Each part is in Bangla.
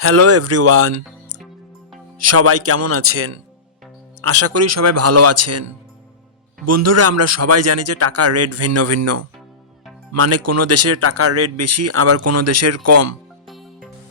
হ্যালো এভরিওয়ান, সবাই কেমন আছেন? আশা করি সবাই ভালো আছেন। বন্ধুরা, আমরা সবাই জানি যে টাকার রেট ভিন্ন ভিন্ন। মানে কোনো দেশের টাকার রেট বেশি, আবার কোনো দেশের কম।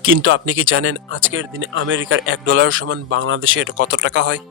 কিন্তু আপনি কি জানেন আজকের দিনে আমেরিকার $1 সমান বাংলাদেশের কত টাকা হয়?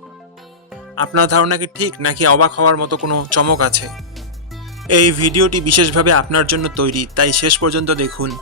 আপনার ধারণা কি ঠিক, নাকি অবাক হওয়ার মতো কোনো চমক আছে? এই ভিডিওটি বিশেষভাবে আপনার জন্য তৈরি, তাই শেষ পর্যন্ত দেখুন।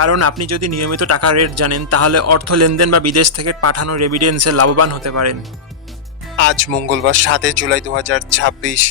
কারণ আপনি যদি নিয়মিত টাকার রেট জানেন, তাহলে অর্থ লেনদেন বা বিদেশ থেকে পাঠানো রেমিটেন্সে লাভবান হতে পারেন। আজ মঙ্গলবার 7 জুলাই 2026।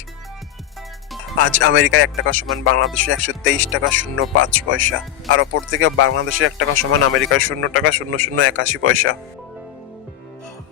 আজ আমেরিকায় $1 সমান বাংলাদেশে 123 টাকা 05 পয়সা, আর অপর থেকে বাংলাদেশে $1 সমান আমেরিকায় $0.0081।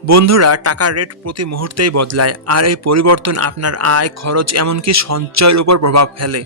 বন্ধুরা, টাকার রেট প্রতি মুহূর্তেই বদলায়, আর এই পরিবর্তন আপনার আয়, খরচ, এমনকি সঞ্চয়ের উপর প্রভাব ফেলে।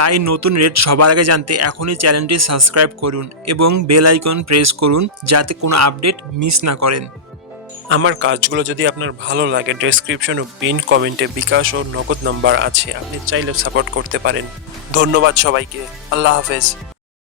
তাই নতুন রেট সবার আগে জানতে এখনই চ্যানেলটি সাবস্ক্রাইব করুন এবং বেল আইকন প্রেস করুন, যাতে কোনো আপডেট মিস না করেন। আমার কাজগুলো যদি আপনার ভালো লাগে, ডেসক্রিপশন ও পিন কমেন্টে বিকাশ ও নগদ নাম্বার আছে, আপনি চাইলে সাপোর্ট করতে পারেন। ধন্যবাদ সবাইকে। আল্লাহ হাফেজ।